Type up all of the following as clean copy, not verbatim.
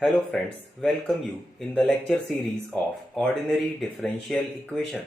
Hello friends, welcome you in the lecture series of Ordinary Differential Equation.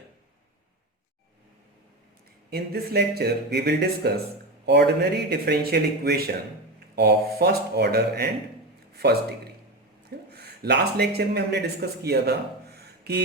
In this lecture, we will discuss ordinary differential equation of first order and first degree. Last lecture में हमने discuss किया था कि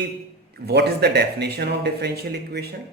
what is the definition of differential equation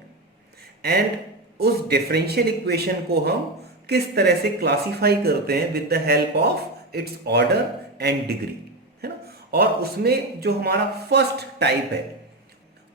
and उस differential equation को हम किस तरह से क्लासिफाई करते हैं with the help of its order and degree, है ना। और उसमें जो हमारा फर्स्ट टाइप है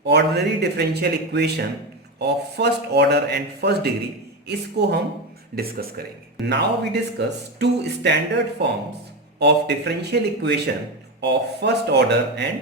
ordinary differential equation of first order and first degree, इसको हम डिस्कस करेंगे। Now we discuss two standard forms of differential equation of first order and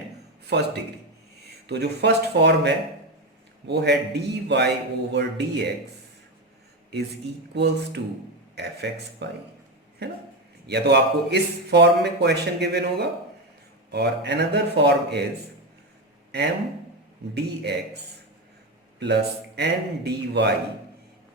first degree. तो जो फर्स्ट फॉर्म है वो है dy over dx is equals to F x y, है ना। या तो आपको इस फॉर्म में क्वेश्चन गिवन होगा और another form is m dx plus n dy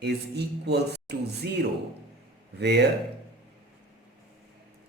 is equals to 0 where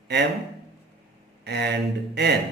m and n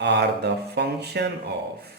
are the function of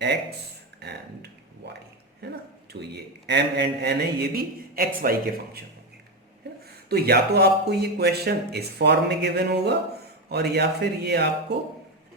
x and y, है ना। जो ये m and n है ये भी x y के फंक्शन होंगे, है ना। तो या तो आपको ये क्वेश्चन इस फॉर्म में गिवन होगा और या फिर ये आपको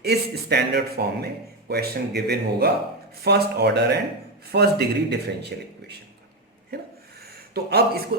इस स्टैंडर्ड फॉर्म में क्वेश्चन गिवन होगा first order and first degree differential equation का, है ना। तो अब इसको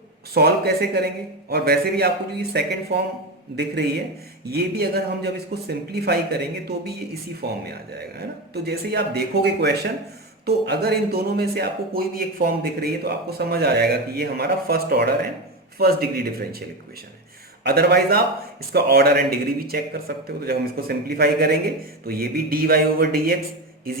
सॉल्व कैसे करेंगे, और वैसे भी आपको जो ये सेकंड फॉर्म दिख रही है ये भी अगर हम जब इसको सिंप्लीफाई करेंगे तो भी ये इसी फॉर्म में आ जाएगा, है ना। तो जैसे ही आप देखोगे क्वेश्चन, तो अगर इन दोनों में से आपको कोई भी एक फॉर्म दिख रही है तो आपको समझ आ जाएगा कि ये हमारा first order and first degree differential equation है। अदरवाइज आप इसका ऑर्डर एंड डिग्री भी चेक कर सकते हो। तो जब हम इसको सिंप्लीफाई करेंगे तो ये भी dy over dx is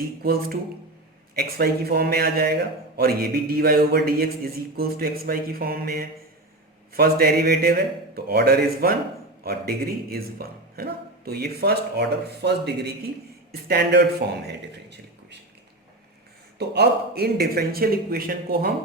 equals to x y की फॉर्म में आ जाएगा और ये भी dy over dx is equals to x y की फॉर्म में है। फर्स्ट डेरिवेटिव है तो ऑर्डर इज 1 और डिग्री इज 1, है ना। तो ये फर्स्ट ऑर्डर फर्स्ट डिग्री की स्टैंडर्ड फॉर्म है डिफरेंशियल इक्वेशन की। तो अब इन डिफरेंशियल इक्वेशन को हम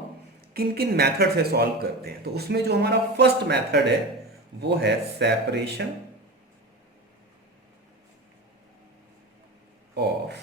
किन किन मेथड से सॉल्व करते हैं, तो उसमें जो हमारा फर्स्ट मेथड है वो है सेपरेशन ऑफ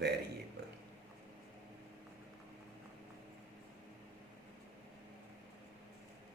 वेरिएबल,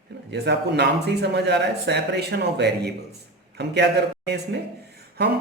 है ना। जैसे आपको नाम से ही समझ आ रहा है सेपरेशन ऑफ वेरिएबल्स। हम क्या करते हैं इसमें, हम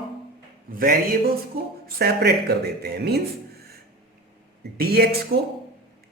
वेरिएबल्स को सेपरेट कर देते हैं। मींस dx को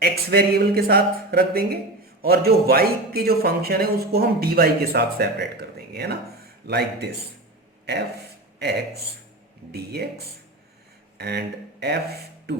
x वेरिएबल के साथ रख देंगे और जो y के जो फंक्शन है उसको हम dy के साथ सेपरेट कर देंगे, है ना। Like this f x dx and f2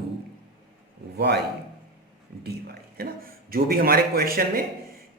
y dy, है ना। जो भी हमारे क्वेश्चन में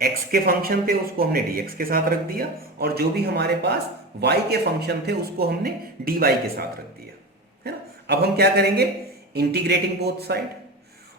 x के फंक्शन थे उसको हमने dx के साथ रख दिया और जो भी हमारे पास y के फंक्शन थे उसको हमने dy के साथ रख दिया, है ना। अब हम क्या करेंगे, इंटीग्रेटिंग बोथ साइड,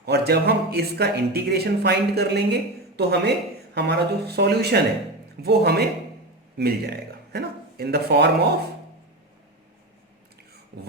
और जब हम इसका इंटीग्रेशन फाइंड कर लेंगे तो हमें हमारा जो सॉल्यूशन है वो हमें मिल जाएगा, है ना, in the form of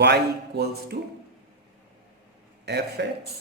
y equals to F X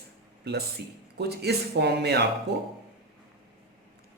plus C. कुछ इस फॉर्म में आपको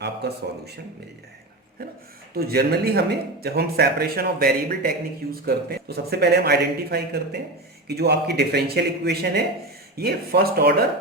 आपका सॉल्यूशन मिल जाएगा, है ना। तो जनरली हमें जब हम separation of variable technique use करते हैं तो सबसे पहले हम आइडेंटिफाई करते हैं कि जो आपकी डिफरेंशियल इक्वेशन है ये first order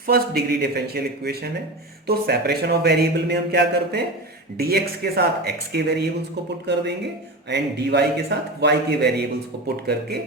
first degree differential equation है। तो सेपरेशन ऑफ वेरिएबल में हम क्या करते हैं, dx के साथ x के वेरिएबल्स को पुट कर देंगे एंड dy के साथ y के वेरिएबल्स को पुट करके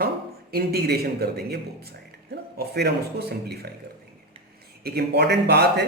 हम इंटीग्रेशन कर देंगे बोथ साइड, है ना, और फिर हम उसको सिंप्लीफाई कर देंगे। एक इंपॉर्टेंट बात है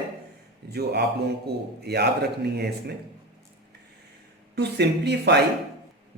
जो आप लोगों को याद रखनी है इसमें, टू सिंप्लीफाई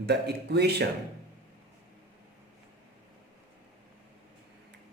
द इक्वेशन,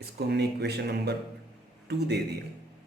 इसको हमने इक्वेशन नंबर 2 दे दिया,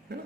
है ना,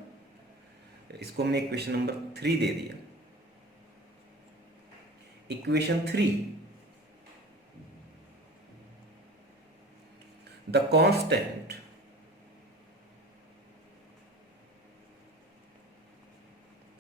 इसको हमने इक्वेशन नंबर 3 दे दिया। Equation 3, the constant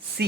c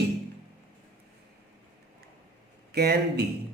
can be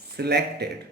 selected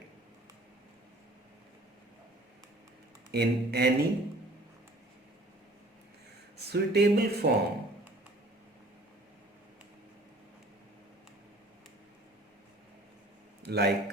in any suitable form like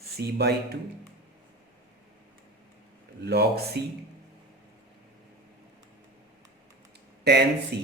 c by 2 log c tan c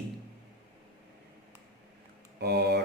और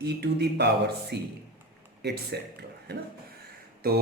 e to the power c etcetera, है ना। तो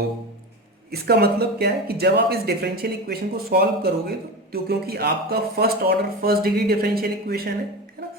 इसका मतलब क्या है कि जब आप इस डिफरेंशियल इक्वेशन को सॉल्व करोगे तो क्योंकि आपका first order first degree differential equation है ना,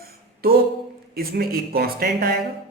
तो इसमें एक कांस्टेंट आएगा,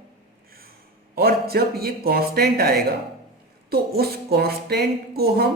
और जब ये कांस्टेंट आएगा तो उस कांस्टेंट को हम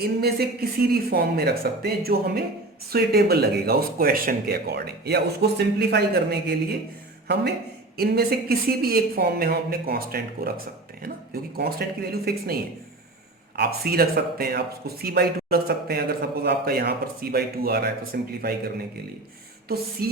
इनमें से किसी भी फॉर्म में रख सकते हैं जो हमें सुइटेबल लगेगा उस क्वेश्चन के अकॉर्डिंग, या उसको सिंप्लीफाई करने के लिए हमें इनमें से किसी भी एक फॉर्म में हम अपने कांस्टेंट को रख सकते हैं ना, क्योंकि कांस्टेंट की वैल्यू फिक्स नहीं है। आप c रख सकते हैं, आप उसको c बाई 2 रख सकते हैं, अगर सपोज आपका यहाँ पर c बाई 2 आ रहा है तो सिंप्लीफाई करने के लिए, तो c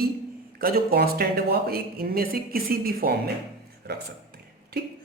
का जो कांस्टेंट है वो आप एक इनमें से किसी भी फॉर्म में रख सकते हैं, ठीक।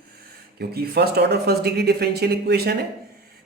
क्योंकि first order first degree differential equation है,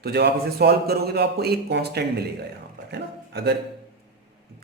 तो जब आप इसे सॉल्व करोगे तो आपको एक कांस्टेंट मिलेगा यहाँ पर, है ना। अगर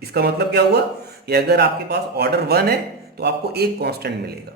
इसका मतलब क्या हुआ कि अगर आपके पास ऑर्डर 1 है तो आपको एक कांस्टेंट मिलेगा,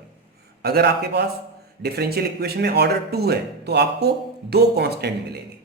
अगर आपके पास डिफरेंशियल इक्वेशन में ऑर्डर 2 है तो आपको दो कांस्टेंट मिलेंगे,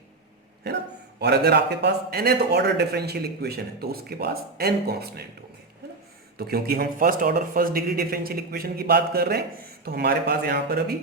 है ना। और अगर आपके पास n है तो ऑर्डर डिफरेंशियल इक्वेशन है तो उसके पास n कांस्टेंट होंगे, है ना। तो क्योंकि हम first order first degree differential equation की बात कर रहे हैं तो हमारे पास यहाँ पर अभी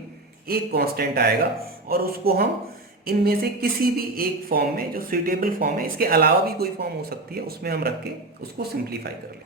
एक कांस्टेंट आएगा, और उसको हम इनमें से किसी भी एक फॉर्म में जो सुइटेबल फॉर्म है, इसके अलावा भी कोई फॉर्म हो सकती है, उसमें हम रख के उसको सिंप्लीफाई कर लें।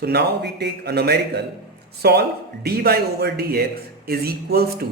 So now we take a numerical, solve dy over dx is equals to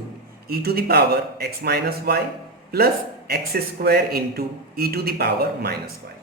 e to the power x minus y plus x square into e to the power minus y।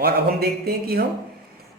और अब हम देखते हैं कि हम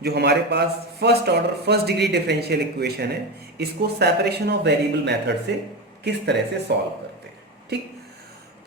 जो हमारे पास first order first degree differential equation है, इसको सेपरेशन ऑफ वेरिएबल मेथड से किस तरह से सॉल्व करते हैं, ठीक।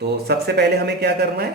तो सबसे पहले हमें क्या करना है,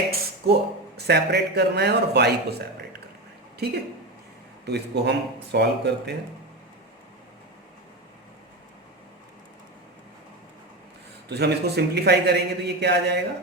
x को सेपरेट करना है और y को सेपरेट करना है, ठीक है। तो इसको हम सॉल्व करते हैं। तो जब हम इसको सिंप्लीफाई करेंगे तो ये क्या आ जाएगा,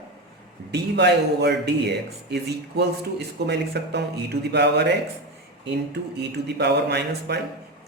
dy over dx is equals to, इसको मैं लिख सकता हूं e to the power x into e to the power minus y,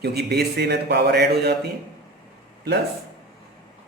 क्योंकि बेस से में तो पावर ऐड हो जाती है, plus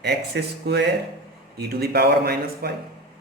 x square e to the power minus y,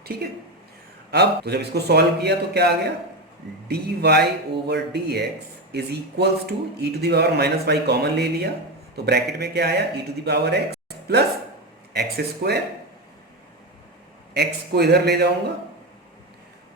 ठीक है। अब तो जब इसको सॉल्व किया तो क्या आ गया, dy over dx is equals to e to the power minus y, common ले लिया तो ब्रैकेट में क्या आया, e to the power x plus x square, x को इधर ले जाऊंगा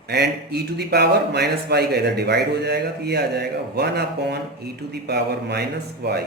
and e to the power minus y का इधर डिवाइड हो जाएगा, तो ये आ जाएगा 1 upon e to the power minus y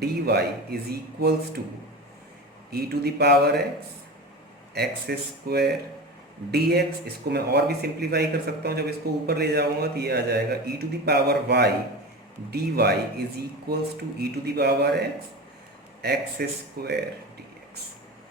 dy is equals to e to the power x square dx। इसको मैं और भी सिंप्लीफाई कर सकता हूँ, जब इसको ऊपर ले जाऊंगा तो ये आ जाएगा e to the power y dy is equals to e to the power x square dx।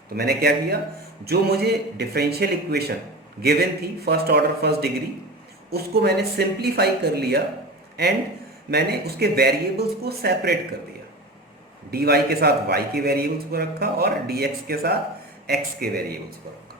तो मैंने क्या किया, जो मुझे डिफरेंशियल इक्वेशन गिवन थी फर्स्ट ऑर्डर फर्स्ट डिग्री, उसको मैंने सिंप्लीफाई कर लिया एंड मैंने उसके वेरिएबल्स को सेपरेट कर दिया, dy के साथ y के वेरिएबल्स को रखा और dx के साथ x के वेरिएबल्स को रखा।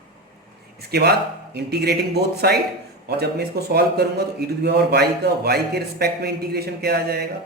इसके बाद इंटीग्रेटिंग बोथ साइड, और जब मैं इसको सॉल्व करूंगा तो e to the power y का y के रिस्पेक्ट में इंटीग्रेशन क्या आ जाएगा,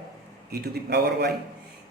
e to the power y।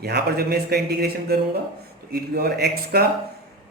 यहाँ पर जब मैं इसका इंटीग्रेशन करूंगा तो e to the power x का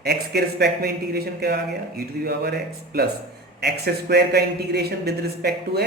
x के रिस्पेक्ट में इंटीग्रेशन क्या आ गया, e to the power x plus x square का integration with respect to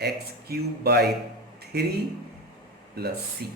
x cube by 3 plus c,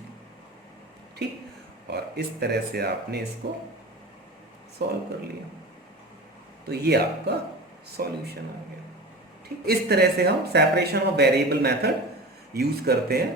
ठीक। और इस तरह से आपने इसको सॉल्व कर लिया, तो ये आपका सॉल्यूशन आ गया, ठीक। इस तरह से हम separation of variable method use करते हैं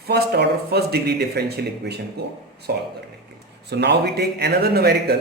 first order first degree differential equation को सॉल्व करने के लिए। So now we take another numerical,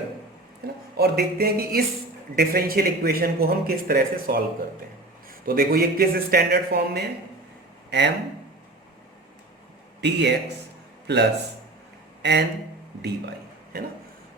है ना, और देखते हैं कि इस डिफरेंशियल इक्वेशन को हम किस तरह से सॉल्व करते हैं। तो देखो ये किस स्टैंडर्ड फॉर्म में है, m dx plus n dy, है ना।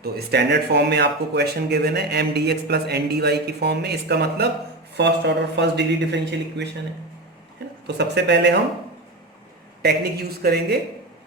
तो स्टैंडर्ड फॉर्म में आपको क्वेश्चन गिवन है m dx plus n dy की फॉर्म में, इसका मतलब first order first degree differential equation है ना। तो सबसे पहले हम टेक्निक यूज करेंगे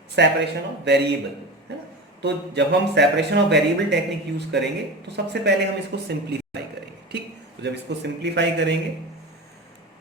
सेपरेशन ऑफ वेरिएबल, है ना। तो जब हम separation of variable technique use करेंगे तो सबसे पहले हम इसको सिंप्लीफाई करेंगे, ठीक। तो जब इसको सिंप्लीफाई करेंगे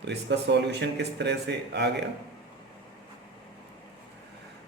तो इसका सॉल्यूशन किस तरह से आ गया,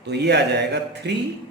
तो ये आ जाएगा 3e⁻x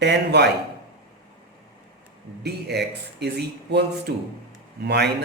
tan y dx is equals to -1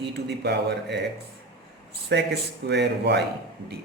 e⁻x sec square y dy।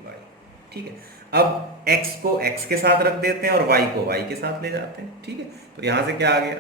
ठीक है, अब x को x के साथ रख देते हैं और y को y के साथ ले जाते हैं। ठीक है, तो यहां से क्या आ गया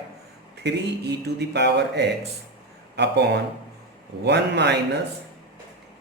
3e⁻x upon 1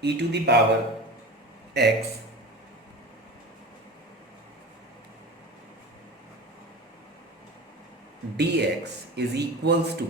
e⁻x dx is equals to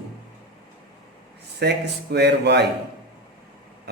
sec square y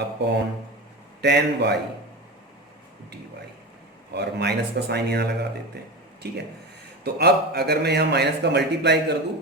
upon tan y dy, और माइनस का साइन यहाँ लगा देते हैं। ठीक है, तो अब अगर मैं यहाँ माइनस का मल्टीप्लाई कर दूं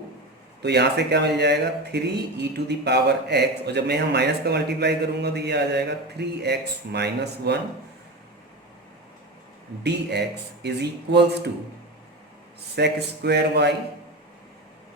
तो यहाँ से क्या मिल जाएगा 3e⁻x, और जब मैं यहाँ माइनस का मल्टीप्लाई करूंगा तो ये आ जाएगा 3x - 1 dx is equals to sec square y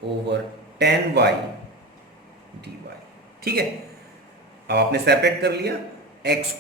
over tan y dy। ठीक है, अब आपने सेपरेट कर लिया, x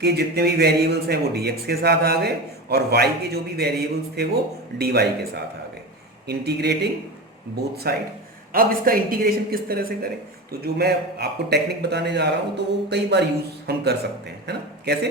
के जितने भी वेरिएबल्स हैं वो dx के साथ आ गए और y के जो भी वेरिएबल्स थे वो dy के साथ आ गए, इंटीग्रेटिंग बोथ साइड। अब इसका इंटीग्रेशन किस तरह से करें, तो जो मैं आपको टेक्निक बताने जा रहा हूं तो वो कई बार यूज हम कर सकते हैं, है ना। कैसे,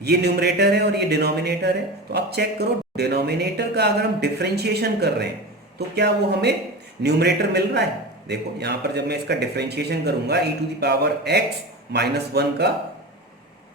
ये न्यूमरेटर है और ये डिनोमिनेटर है, तो आप चेक करो डिनोमिनेटर का अगर हम डिफरेंशिएशन कर रहे हैं तो क्या वो हमें न्यूमरेटर मिल रहा है। देखो यहां पर जब मैं इसका डिफरेंशिएशन करूंगा e⁻x - 1 का,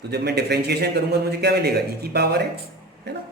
तो जब मैं डिफरेंशिएशन करूंगा तो मुझे क्या मिलेगा e⁻x, है ना।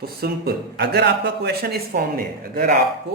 तो सिंपल, अगर आपका क्वेश्चन इस फॉर्म में है, अगर आपको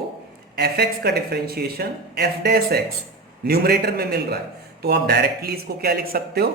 fx का डिफरेंशिएशन f' न्यूमरेटर में मिल रहा है तो आप डायरेक्टली इसको क्या लिख सकते हो,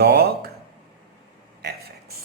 log fx।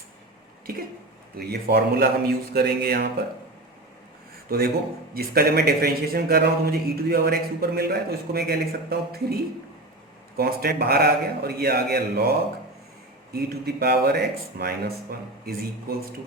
ठीक है, तो ये फॉर्मूला हम यूज करेंगे यहां पर। तो देखो जिसका जब मैं डिफरेंशिएशन कर रहा हूं तो मुझे e⁻x ऊपर मिल रहा है, तो इसको मैं क्या लिख सकता हूं 3, कांस्टेंट बाहर आ गया और ये आ गया log e⁻x - 1 is equals to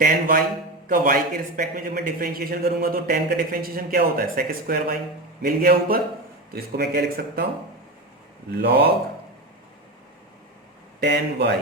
tan y का y के रिस्पेक्ट में जब मैं डिफरेंशिएशन करूंगा तो tan का डिफरेंशिएशन क्या होता है sec स्क्वायर y, मिल गया ऊपर, तो इसको मैं क्या लिख सकता हूं log tan y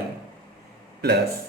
plus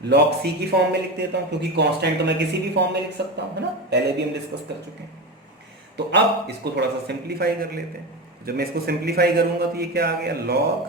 log c की फॉर्म में लिख देता हूं क्योंकि कांस्टेंट तो मैं किसी भी फॉर्म में लिख सकता हूं, है ना, पहले भी हम डिस्कस कर चुके हैं। तो अब इसको थोड़ा सा सिंप्लीफाई कर लेते हैं। जब मैं इसको सिंप्लीफाई करूंगा तो ये क्या आ गया log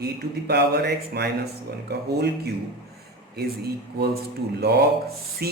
e⁻x - 1 का whole cube is equals to log c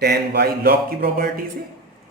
tan y, log की प्रॉपर्टी से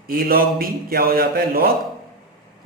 a log b क्या हो जाता है log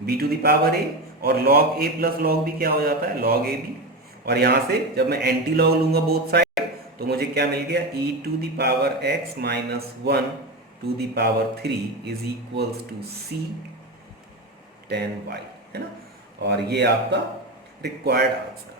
b⁴a, और log a plus log b क्या हो जाता है log ab, और यहां से जब मैं एंटी लॉग लूंगा बोथ साइड तो मुझे क्या मिल गया e⁻x - 1⁻³ is equals to c tan y, है ना, और ये आपका रिक्वायर्ड आंसर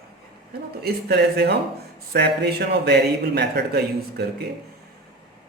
है ना। तो इस तरह से हम सेपरेशन ऑफ वेरिएबल मेथड का यूज करके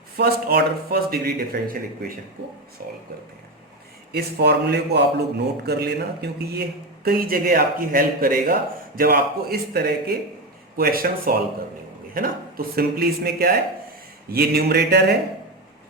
first order first degree differential equation को सॉल्व करते हैं। इस फॉर्मूले को आप लोग नोट कर लेना क्योंकि ये कई जगह आपकी हेल्प करेगा जब आपको इस तरह के क्वेश्चन सॉल्व करने होंगे, है ना। तो सिंपली इसमें क्या है, ये न्यूमरेटर है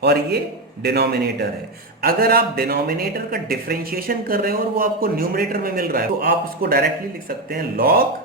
और ये डिनोमिनेटर है। अगर आप डिनोमिनेटर का डिफरेंशिएशन कर रहे हो और वो आपको न्यूमरेटर में मिल रहा है तो आप इसको डायरेक्टली लिख सकते हैं log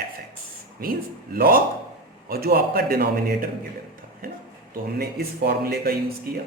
fx, मींस log और जो आपका डिनोमिनेटर गिवन था, है ना। तो हमने इस फॉर्मूले का यूज किया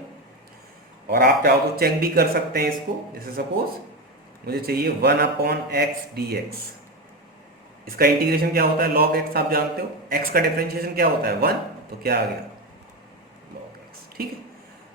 और आप चाहो तो चेक भी कर सकते हैं इसको। जैसे सपोज मुझे चाहिए 1/x dx, इसका इंटीग्रेशन क्या होता है log x, आप जानते हो x का डिफरेंशिएशन क्या होता है 1, तो क्या आ गया log x। ठीक है,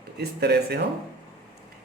तो इस तरह से हम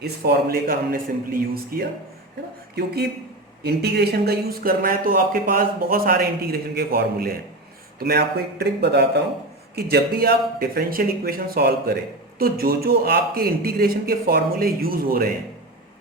इस फॉर्मूले का हमने सिंपली यूज किया, है ना। क्योंकि इंटीग्रेशन का यूज करना है तो आपके पास बहुत सारे इंटीग्रेशन के फॉर्मूले हैं। तो मैं आपको एक ट्रिक बताता हूं कि जब भी आप डिफरेंशियल इक्वेशन सॉल्व करें तो जो जो आपके इंटीग्रेशन के फॉर्मूले यूज हो रहे हैं,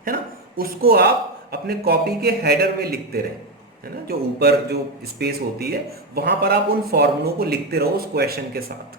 है ना, उसको आप अपने कॉपी के हेडर में लिखते रहें, है ना। जो ऊपर जो स्पेस होती है वहां पर आप उन फॉर्मूलों को लिखते रहो उस क्वेश्चन के साथ,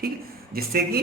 ठीक, जिससे कि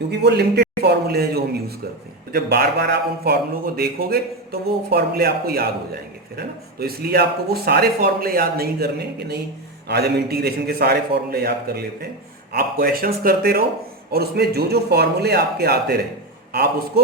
क्योंकि वो लिमिटेड फॉर्मूले हैं जो हम यूज करते हैं, तो जब बार बार आप उन फॉर्मूलों को देखोगे तो वो फॉर्मूले आपको याद हो जाएंगे फिर, है ना। तो इसलिए आपको वो सारे फॉर्मूले याद नहीं करने कि नहीं आज हम इंटीग्रेशन के सारे फॉर्मूले याद कर लेते हैं। आप क्वेश्चंस करते रहो और उसमें जो जो फॉर्मूले आपके आते रहे आप उसको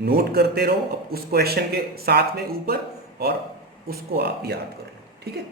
नोट करते रहो अब उस क्वेश्चन के साथ में ऊपर, और उसको आप याद कर लो। ठीक है,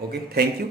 ओके, थैंक यू।